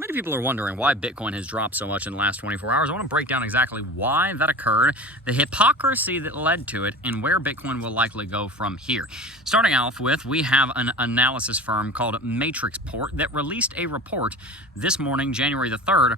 Many people are wondering why Bitcoin has dropped so much in the last 24 hours. I want to break down exactly why that occurred, the hypocrisy that led to it, and where Bitcoin will likely go from here. Starting off with, we have an analysis firm called Matrixport that released a report this morning, January the 3rd,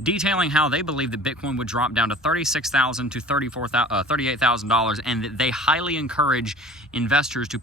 detailing how they believe that Bitcoin would drop down to $36,000 to $38,000, and that they highly encourage investors to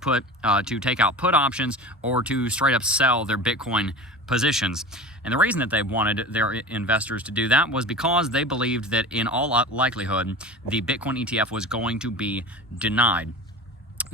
take out put options or to straight up sell their Bitcoin positions. And the reason that they wanted their investors to do that was because they believed that in all likelihood the Bitcoin ETF was going to be denied.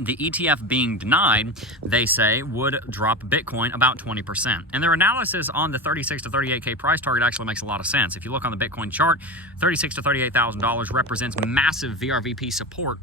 The ETF being denied, they say, would drop Bitcoin about 20%. And their analysis on the 36 to 38K price target actually makes a lot of sense. If you look on the Bitcoin chart, $36 to $38,000 represents massive VRVP support.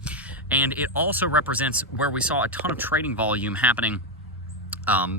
And it also represents where we saw a ton of trading volume happening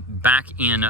back in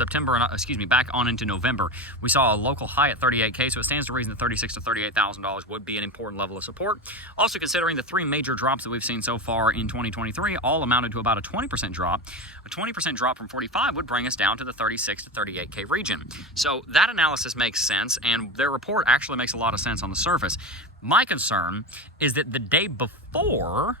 back on into November. We saw a local high at 38K, so it stands to reason that $36,000 to $38,000 would be an important level of support. Also considering the three major drops that we've seen so far in 2023, all amounted to about a 20% drop. A 20% drop from 45 would bring us down to the 36 to 38K region. So that analysis makes sense, and their report actually makes a lot of sense on the surface. My concern is that the day before,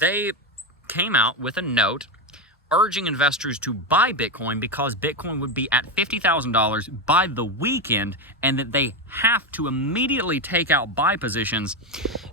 they came out with a note urging investors to buy Bitcoin because Bitcoin would be at $50,000 by the weekend, and that they have to immediately take out buy positions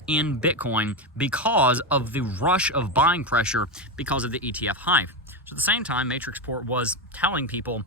in Bitcoin because of the rush of buying pressure because of the ETF hype. So at the same time, Matrixport was telling people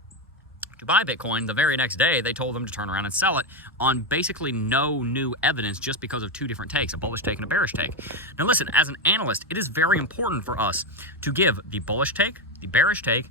to buy Bitcoin. The very next day, they told them to turn around and sell it on basically no new evidence, just because of two different takes, a bullish take and a bearish take. Now listen, as an analyst, it is very important for us to give the bullish take, the bearish take,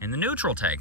and the neutral take.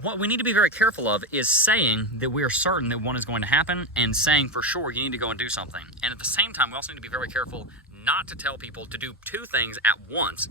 What we need to be very careful of is saying that we are certain that one is going to happen and saying for sure you need to go and do something. And at the same time, we also need to be very careful not to tell people to do two things at once.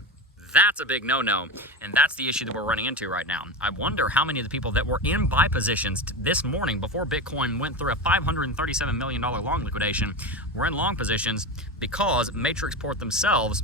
That's a big no-no, and that's the issue that we're running into right now. I wonder how many of the people that were in buy positions this morning before Bitcoin went through a $537 million long liquidation were in long positions because Matrixport themselves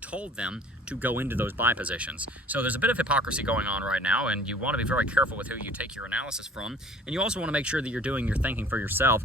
told them to go into those buy positions. So there's a bit of hypocrisy going on right now, and you want to be very careful with who you take your analysis from, and you also want to make sure that you're doing your thinking for yourself.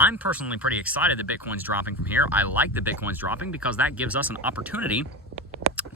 I'm personally pretty excited that Bitcoin's dropping from here. I like that Bitcoin's dropping because that gives us an opportunity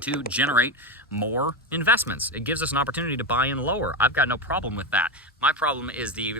to generate more investments. It gives us an opportunity to buy in lower. I've got no problem with that. My problem is the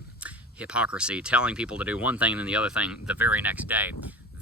hypocrisy, telling people to do one thing and then the other thing the very next day.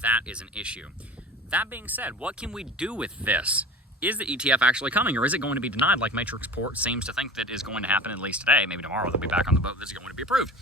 That is an issue. That being said, what can we do with this? Is the ETF actually coming, or is it going to be denied like Matrixport seems to think that is going to happen, at least today? Maybe tomorrow they'll be back on the boat. This is going to be approved.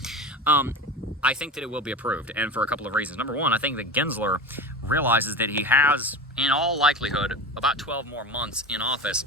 I think that it will be approved, and for a couple of reasons. Number one, I think that Gensler realizes that he has, in all likelihood, about 12 more months in office,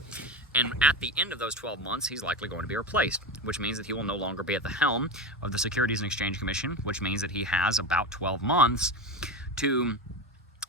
and at the end of those 12 months, he's likely going to be replaced, which means that he will no longer be at the helm of the Securities and Exchange Commission, which means that he has about 12 months to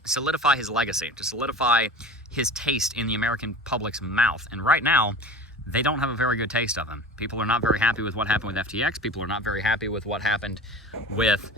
solidify his legacy, to solidify his taste in the American public's mouth. And right now, they don't have a very good taste of him. People are not very happy with what happened with FTX. People are not very happy with what happened with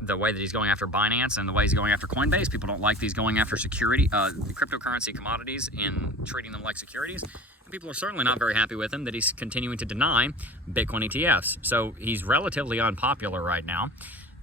the way that he's going after Binance and the way he's going after Coinbase. People don't like these going after security, cryptocurrency commodities, and treating them like securities. And people are certainly not very happy with him that he's continuing to deny Bitcoin ETFs. So he's relatively unpopular right now.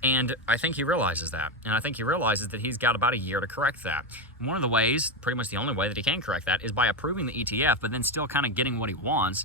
And I think he realizes that. And I think he realizes that he's got about a year to correct that. And one of the ways, pretty much the only way that he can correct that, is by approving the ETF, but then still kind of getting what he wants,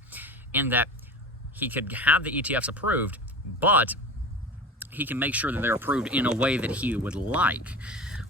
in that he could have the ETFs approved, but he can make sure that they're approved in a way that he would like.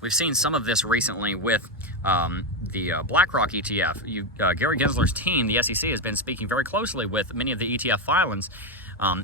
We've seen some of this recently with the BlackRock ETF. Gary Gensler's team, the SEC, has been speaking very closely with many of the ETF filings,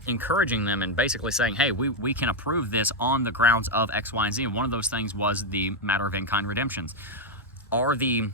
encouraging them and basically saying, hey, we can approve this on the grounds of X, Y, and Z. And one of those things was the matter of in-kind redemptions. Are the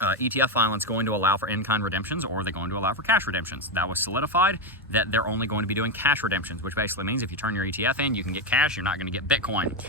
ETF filings going to allow for in-kind redemptions, or are they going to allow for cash redemptions? That was solidified that they're only going to be doing cash redemptions, which basically means if you turn your ETF in, you can get cash, you're not going to get Bitcoin.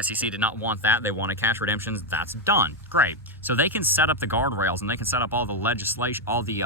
SEC did not want that. They wanted cash redemptions. That's done. Great. So they can set up the guardrails, and they can set up all the legislation, all the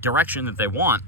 direction that they want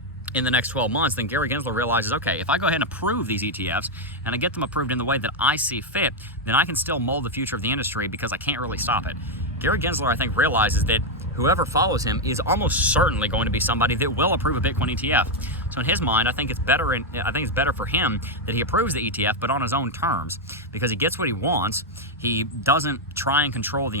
in the next 12 months. Then Gary Gensler realizes, okay, if I go ahead and approve these ETFs and I get them approved in the way that I see fit, then I can still mold the future of the industry because I can't really stop it. Gary Gensler, I think, realizes that whoever follows him is almost certainly going to be somebody that will approve a Bitcoin ETF. So So in his mind, I think it's better for him that he approves the ETF, but on his own terms, because he gets what he wants. He doesn't try and control the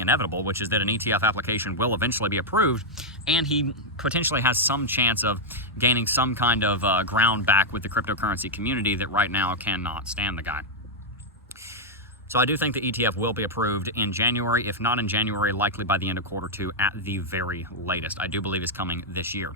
inevitable, which is that an ETF application will eventually be approved, and he potentially has some chance of gaining some kind of ground back with the cryptocurrency community that right now cannot stand the guy. So I do think the ETF will be approved in January. If not in January, likely by the end of Q2 at the very latest. I do believe it's coming this year.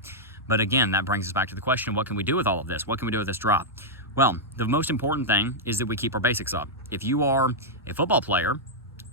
But again, that brings us back to the question, what can we do with all of this? What can we do with this drop? Well, the most important thing is that we keep our basics up. If you are a football player,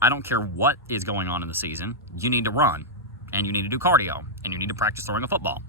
I don't care what is going on in the season, you need to run, and you need to do cardio, and you need to practice throwing a football.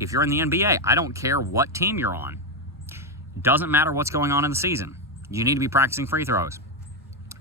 If you're in the NBA, I don't care what team you're on. Doesn't matter what's going on in the season. You need to be practicing free throws.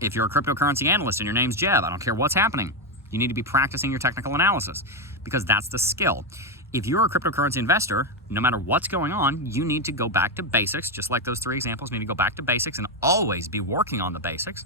If you're a cryptocurrency analyst and your name's Jeb, I don't care what's happening. You need to be practicing your technical analysis because that's the skill. If you're a cryptocurrency investor, no matter what's going on, you need to go back to basics, just like those 3 examples. You need to go back to basics and always be working on the basics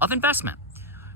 of investment.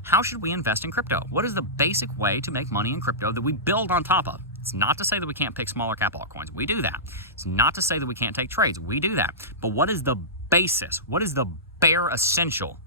How should we invest in crypto? What is the basic way to make money in crypto that we build on top of? It's not to say that we can't pick smaller cap altcoins. We do that. It's not to say that we can't take trades. We do that. But what is the basis? What is the bare essential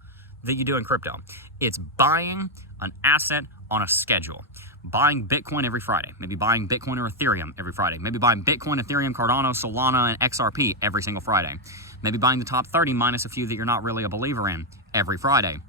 that you do in crypto? It's buying an asset on a schedule. Buying Bitcoin every Friday. Maybe buying Bitcoin or Ethereum every Friday. Maybe buying Bitcoin, Ethereum, Cardano, Solana, and XRP every single Friday. Maybe buying the top 30 minus a few that you're not really a believer in every Friday.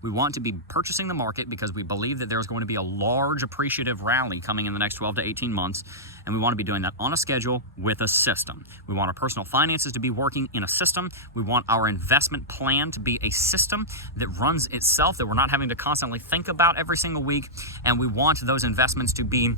We want to be purchasing the market because we believe that there's going to be a large appreciative rally coming in the next 12 to 18 months, and we want to be doing that on a schedule with a system. We want our personal finances to be working in a system. We want our investment plan to be a system that runs itself, that we're not having to constantly think about every single week, and we want those investments to be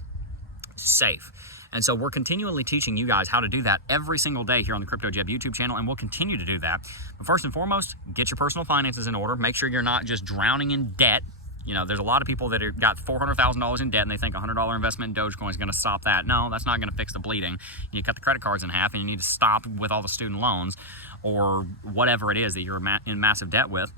safe. And so we're continually teaching you guys how to do that every single day here on the Crypto Jeb YouTube channel, and we'll continue to do that. But first and foremost, get your personal finances in order. Make sure you're not just drowning in debt. You know, there's a lot of people that have got $400,000 in debt, and they think a $100 investment in Dogecoin is going to stop that. No, that's not going to fix the bleeding. You cut the credit cards in half, and you need to stop with all the student loans or whatever it is that you're in massive debt with.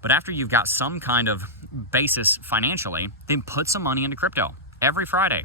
But after you've got some kind of basis financially, then put some money into crypto every Friday.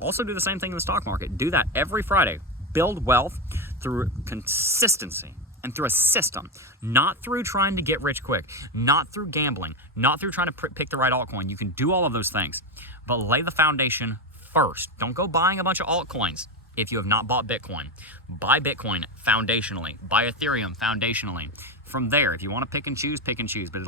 Also do the same thing in the stock market. Do that every Friday. Build wealth through consistency and through a system, not through trying to get rich quick, not through gambling, not through trying to pick the right altcoin. You can do all of those things, but lay the foundation first. Don't go buying a bunch of altcoins if you have not bought Bitcoin. Buy Bitcoin foundationally. Buy Ethereum foundationally. From there, if you want to pick and choose, but at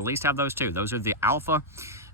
least have those two. Those are the alpha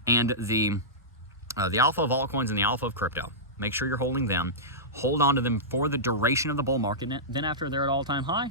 and the alpha of altcoins and the alpha of crypto. Make sure you're holding them. Hold on to them for the duration of the bull market. Then after they're at all-time high,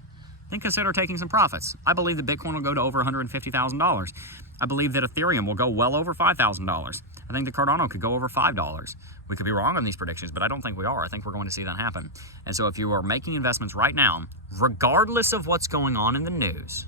then consider taking some profits. I believe that Bitcoin will go to over $150,000. I believe that Ethereum will go well over $5,000. I think the Cardano could go over $5. We could be wrong on these predictions, but I don't think we are. I think we're going to see that happen. And so if you are making investments right now, regardless of what's going on in the news,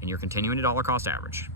and you're continuing to dollar cost average,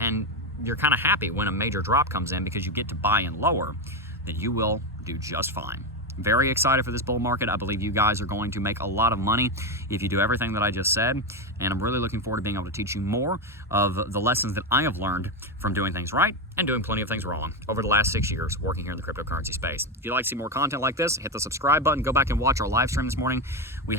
and you're kind of happy when a major drop comes in because you get to buy in lower, then you will do just fine. Very excited for this bull market. I believe you guys are going to make a lot of money if you do everything that I just said, and I'm really looking forward to being able to teach you more of the lessons that I have learned from doing things right and doing plenty of things wrong over the last 6 years working here in the cryptocurrency space. If you'd like to see more content like this, hit the subscribe button. Go back and watch our live stream this morning. We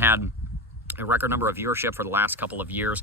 had a record number of viewership for the last couple of years.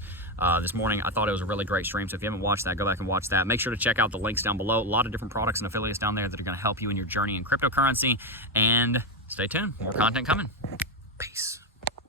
This morning, I thought it was a really great stream, so if you haven't watched that, go back and watch that. Make sure to check out the links down below. A lot of different products and affiliates down there that are going to help you in your journey in cryptocurrency. And stay tuned, more content coming.